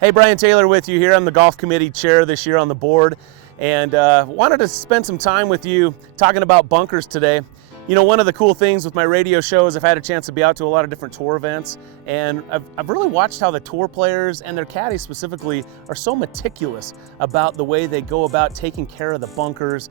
Hey, Brian Taylor with you here. I'm the golf committee chair this year on the board, and wanted to spend some time with you talking about bunkers today. You know, one of the cool things with my radio show is I've had a chance to be out to a lot of different tour events, and I've really watched how the tour players and their caddies specifically are so meticulous about the way they go about taking care of the bunkers.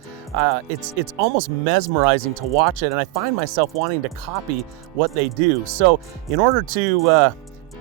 It's almost mesmerizing to watch it, and I find myself wanting to copy what they do. So in order to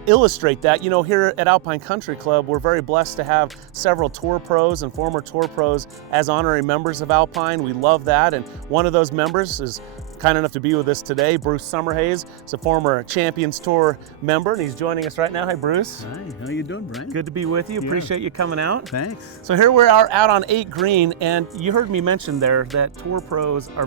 illustrate that, you know, here at Alpine Country Club, we're very blessed to have several tour pros and former tour pros as honorary members of Alpine. We love that, and one of those members is kind enough to be with us today. Bruce Summerhays is a former Champions Tour member, and he's joining us right now. Hi, Bruce. Hi, how you doing, Brian? Good to be with you. Yeah. Appreciate you coming out. Thanks. So here we are out on 8 green, and you heard me mention there that tour pros are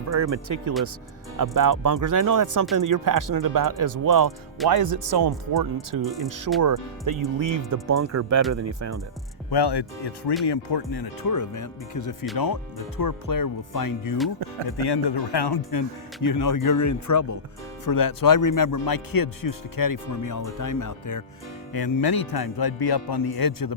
very meticulous about bunkers. And I know that's something that you're passionate about as well. Why is it so important to ensure that you leave the bunker better than you found it? Well, it's really important in a tour event, because if you don't, the tour player will find you at the end of the round, and you know you're in trouble for that. So I remember my kids used to caddy for me all the time out there, and many times I'd be up on the edge of the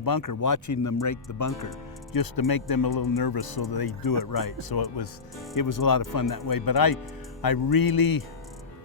bunker watching them rake the bunker, just to make them a little nervous so that they do it right. So it was a lot of fun that way. But I really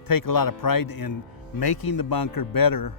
take a lot of pride in making the bunker better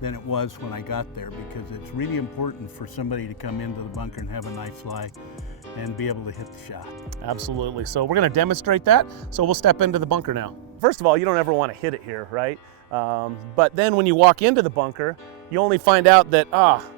than it was when I got there, because it's really important for somebody to come into the bunker and have a nice lie and be able to hit the shot. Absolutely. So we're going to demonstrate that. So we'll step into the bunker now. First of all, you don't ever want to hit it here, right? But then when you walk into the bunker, you only find out that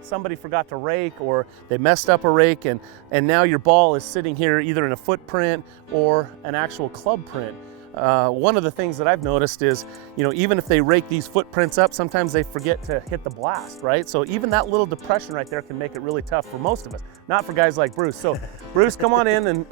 somebody forgot to rake, or they messed up a rake, and now your ball is sitting here either in a footprint or an actual club print. One of the things that I've noticed is, you know, even if they rake these footprints up, sometimes they forget to hit the blast, right? So even that little depression right there can make it really tough for most of us, not for guys like Bruce. So Bruce, come on in, and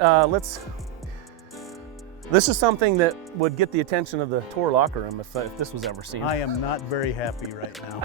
this is something that would get the attention of the tour locker room if this was ever seen. I am not very happy right now.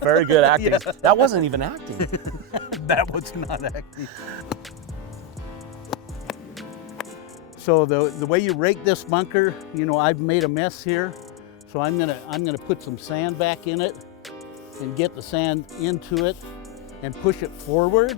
Very good acting. Yeah. That wasn't even acting. That was not acting. So the way you rake this bunker, you know, I've made a mess here, so I'm gonna put some sand back in it and get the sand into it and push it forward.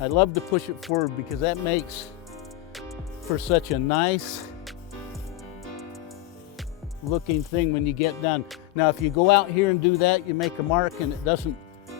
I love to push it forward because that makes for such a nice looking thing when you get done. Now, if you go out here and do that, you make a mark, and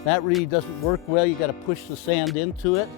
that really doesn't work well. You got to push the sand into it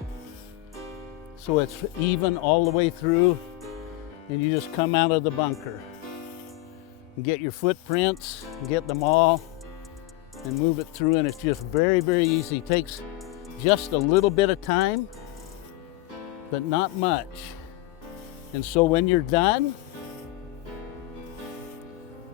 so it's even all the way through, and you just come out of the bunker and get your footprints, get them all, and move it through, and it's just very, very easy. It takes just a little bit of time, but not much. And so when you're done,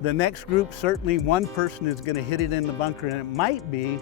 the next group, certainly one person is going to hit it in the bunker, and it might be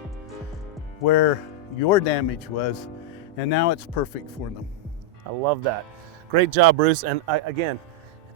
where your damage was, and now it's perfect for them. I love that. Great job, Bruce. And again,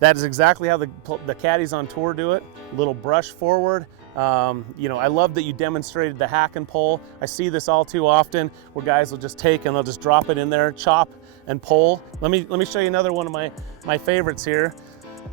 that is exactly how the caddies on tour do it. A little brush forward. You know, I love that you demonstrated the hack and pull. I see this all too often where guys will just take and they'll just drop it in there, chop and pull. Let me show you another one of my favorites here.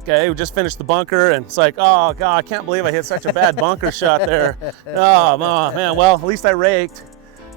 Okay, we just finished the bunker, and it's like, oh God, I can't believe I hit such a bad bunker shot there. Oh man, well, at least I raked.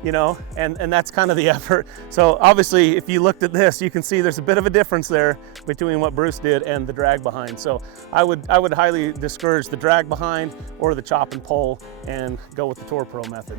You know, and that's kind of the effort. So obviously, if you looked at this, you can see there's a bit of a difference there between what Bruce did and the drag behind. So I would highly discourage the drag behind or the chop and pull, and go with the Tour Pro method.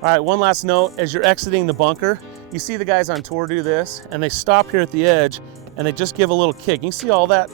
All right, one last note, as you're exiting the bunker, you see the guys on tour do this, and they stop here at the edge, and they just give a little kick. You see all that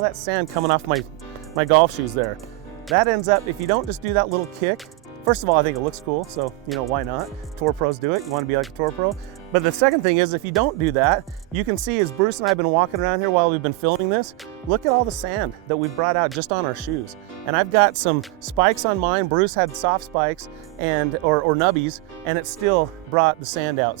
sand coming off my golf shoes there. That ends up, if you don't just do that little kick, first of all, I think it looks cool, so you know, why not? Tour pros do it. You want to be like a tour pro. But the second thing is, if you don't do that, you can see as Bruce and I have been walking around here while we've been filming this, look at all the sand that we've brought out just on our shoes. And I've got some spikes on mine. Bruce had soft spikes or nubbies, and it still brought the sand out.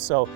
So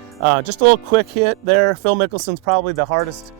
just a little quick hit there. Phil Mickelson's probably the hardest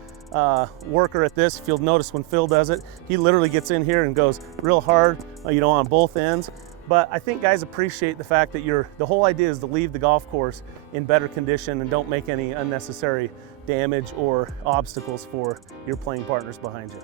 worker at this. If you'll notice when Phil does it, he literally gets in here and goes real hard, you know, on both ends. But I think guys appreciate the fact that the whole idea is to leave the golf course in better condition and don't make any unnecessary damage or obstacles for your playing partners behind you.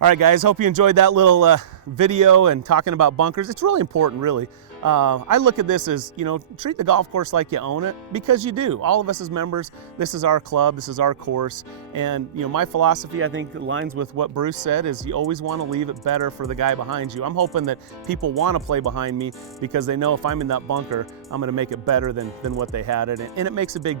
All right, guys, hope you enjoyed that little video and talking about bunkers. It's really important, really. I look at this as, you know, treat the golf course like you own it, because you do. All of us as members, this is our club, this is our course. And, you know, my philosophy, I think, aligns with what Bruce said, is you always want to leave it better for the guy behind you. I'm hoping that people want to play behind me because they know if I'm in that bunker, I'm going to make it better than what they had it. And it makes a big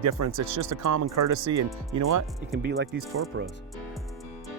difference. It's just a common courtesy, and you know what? It can be like these tour pros.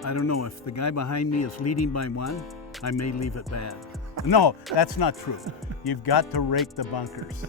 I don't know, if the guy behind me is leading by one, I may leave it bad. No, that's not true. You've got to rake the bunkers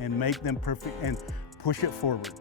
and make them perfect and push it forward.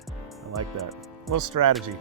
I like that. A little strategy.